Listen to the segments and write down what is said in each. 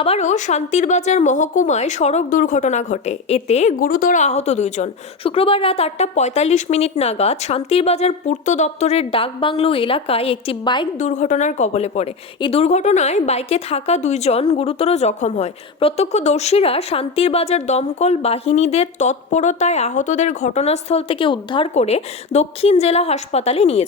আবারও শান্তিরবাজার মহকুমায় সড়ক দুর্ঘটনা ঘটে, এতে গুরুতর আহত দুইজন। শুক্রবার রাত 8:45 নাগাদ শান্তিরবাজার পূর্ত দপ্তরের ডাকবাংলো এলাকায় একটি বাইক দুর্ঘটনার কবলে পড়ে। এই দুর্ঘটনায় বাইকে থাকা দুইজন গুরুতর জখম হয়। প্রত্যক্ষদর্শীরা শান্তিরবাজার দমকল বাহিনীদের তৎপরতায় আহতদের ঘটনাস্থল থেকে উদ্ধার করে দক্ষিণ জেলা হাসপাতালে নিয়ে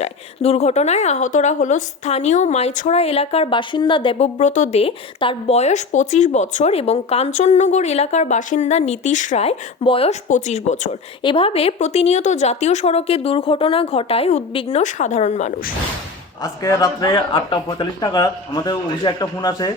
যায়। দুর্ঘটনায় আহতরা হলো স্থানীয় মাইছড়া এলাকার বাসিন্দা দেবব্রত দে, তার বয়স 25 বছর, এবং কাঞ্চননগর এলাকার বাসিন্দা নীতিশ রায়, বয়স 25 বছর। এভাবে প্রতিনিয়ত জাতীয় সড়কে দুর্ঘটনা ঘটায় উদ্বিগ্ন সাধারণ মানুষ। আজকে রাত্রে 8:45 নাগাদ আমাদের অফিসে একটা ফোন আসে,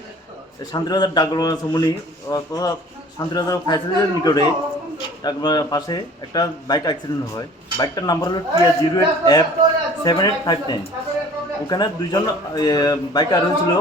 শান্তিবাজার ডাকবাংলো শান্তিবাজার ফায়ার সার্ভিসের নিকটে পাশে একটা বাইক অ্যাক্সিডেন্ট হয়। বাইকটার নাম্বার হলো TR08F7859। ওখানে দুইজন বাইক আরোহী ছিল।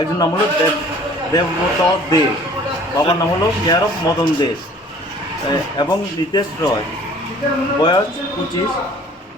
একজন নাম হলো দেবব্রত দে, বাবার নাম হলো কেয়ার অফ মদন দে, এবং নীতেশ রয়, বয়স 25,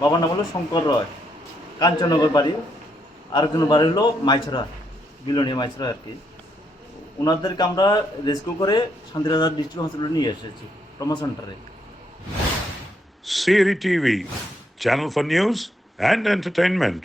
বাবার নাম হলো শঙ্কর রয়, কাঞ্চননগর বাড়ি। আরেকজনের বাড়ি হলো মাইছড়া, বিলনীয় মাইছড়া আর কি। ওনাদেরকে আমরা রেস্কিউ করে শান্তিবাজার ডিস্ট্রিক্ট হসপিটালে নিয়ে এসেছি, ট্রমা সেন্টারে। Siri TV, channel for news and entertainment.